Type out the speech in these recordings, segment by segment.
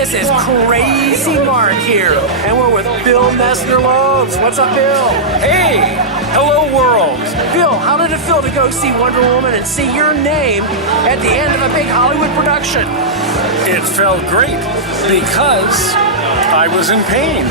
This is Crazy Mark here, and we're with Bill Messner-Loebs. What's up, Bill? Hey, hello world. Bill, how did it feel to go see Wonder Woman and see your name at the end of a big Hollywood production? It felt great because I was in pain.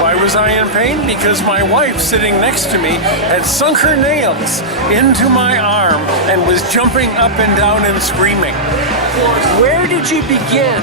Why was I in pain? Because my wife sitting next to me had sunk her nails into my arm and was jumping up and down and screaming. Where did you begin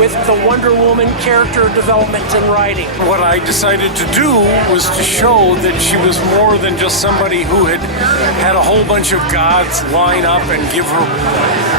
with the Wonder Woman character development and writing? What I decided to do was to show that she was more than just somebody who had a whole bunch of gods line up and give her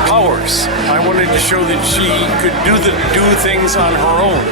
powers. I wanted to show that she could do things on her own,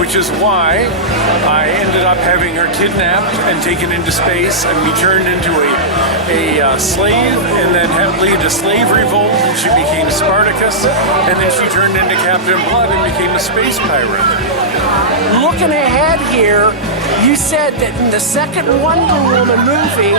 which is why I ended up having her kidnapped and taken into space and be turned into a slave, and then lead a slave revolt, and she became Spartacus, and then she turned into Captain Blood and became a space pirate. Looking ahead here, you said that in the second Wonder Woman movie,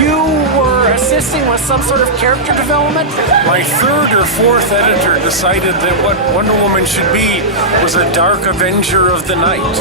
you were assisting with some sort of character development? My third or fourth editor decided that what Wonder Woman should be was a dark avenger of the night.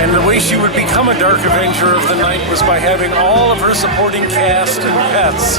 And the way she would become a dark avenger of the night was by having all of her supporting cast and pets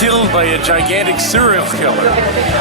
killed by a gigantic serial killer.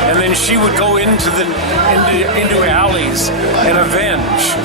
And then she would go into alleys and avenge.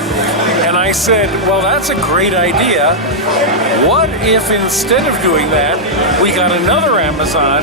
And I said, well, that's a great idea. What if instead of doing that, we got another Amazon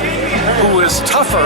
who was tougher,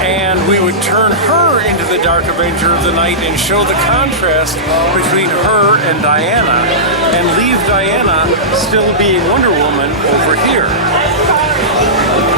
and we would turn her into the Dark Avenger of the Night and show the contrast between her and Diana, and leave Diana still being Wonder Woman over here.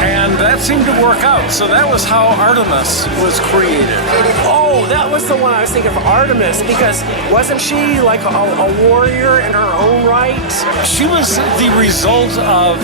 And that seemed to work out. So that was how Artemis was created. Oh, that was the one I was thinking of, Artemis, because wasn't she like a warrior in her own right? She was the result of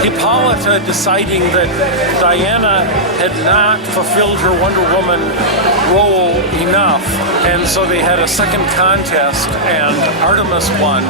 Hippolyta deciding that Diana had not fulfilled her Wonder Woman role enough, and so they had a second contest, and Artemis won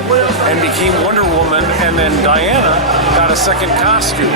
and became Wonder Woman, and then Diana got a second costume,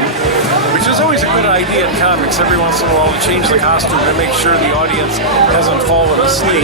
which is always a good idea in comics, every once in a while to change the costume to make sure the audience hasn't fallen asleep.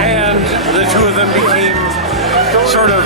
And the two of them became sort of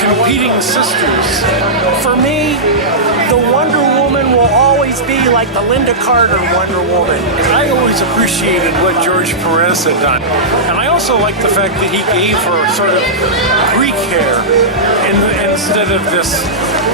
competing sisters. For me, the Wonder Woman will always be like the Linda Carter Wonder Woman. I always appreciated what George Perez had done. And I also like the fact that he gave her sort of Greek hair instead of this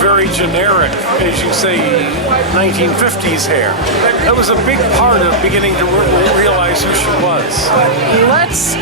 very generic, as you say, 1950s hair. That was a big part of beginning to realize who she was. Let's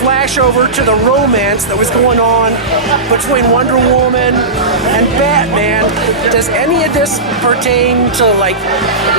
flash over to the romance that was going on between Wonder Woman and Batman. Does any of this pertain to like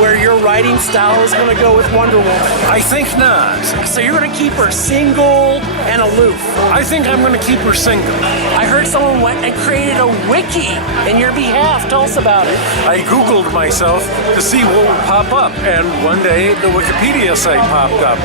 where your writing style is going to go with Wonder Woman? I think not. So you're going to keep her single and aloof? I think I'm going to keep her single. I heard someone went and created a wiki in your behalf. Tell us about it. I Googled myself to see what would pop up, and one day the Wikipedia site popped up.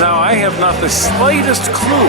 Now, I have not the slightest clue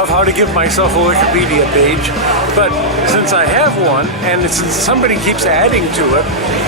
of how to give myself a Wikipedia page, but since I have one, and since somebody keeps adding to it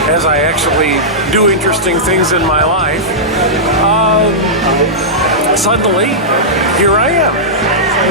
as I actually do interesting things in my life, suddenly, here I am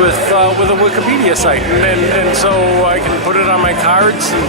with a Wikipedia site, and so I can put it on my cards, and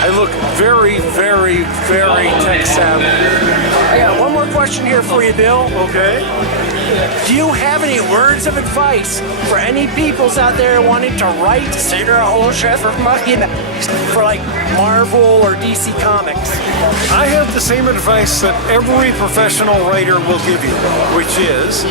I look very, very, very tech savvy. I got one more question here for you, Bill. Okay. Do you have any words of advice for any peoples out there wanting to write for like Marvel or DC Comics? I have the same advice that every professional writer will give you, which is,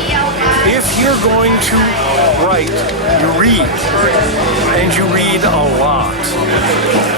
if you're going to write, you read. And you read a lot.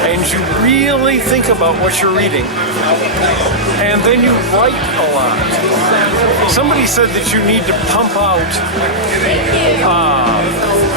And you really think about what you're reading. And then you write a lot. Somebody said that you need to pump out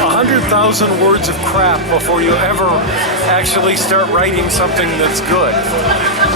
100,000 words of crap before you ever actually start writing something that's good.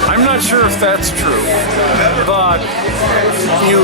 I'm not sure if that's true, but you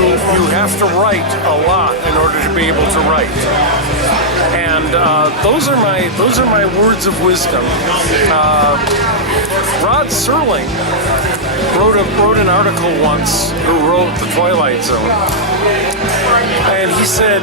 have to write a lot in order to be able to write. And those are my words of wisdom. Rod Serling wrote an article once, who wrote The Twilight Zone, and he said,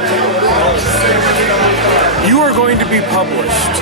going to be published,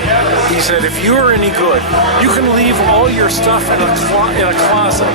he said, if you are any good, you can leave all your stuff in a closet,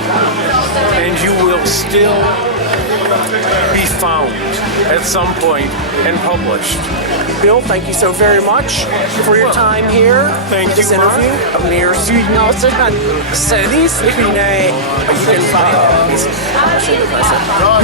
and you will still be found at some point and published. Bill, thank you so very much for your time here. Thank for this you, Mark. interview. Meer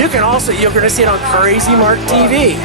you can also, you're going to see it on Crazy Mark TV.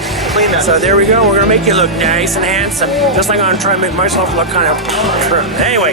So there we go. We're going to make you look nice and handsome. Just like I'm trying to make myself look kind of trim. Anyway,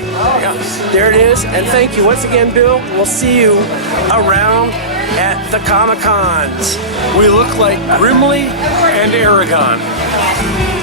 there it is. And thank you once again, Bill. We'll see you around at the Comic-Cons. We look like Grimly and Aragon.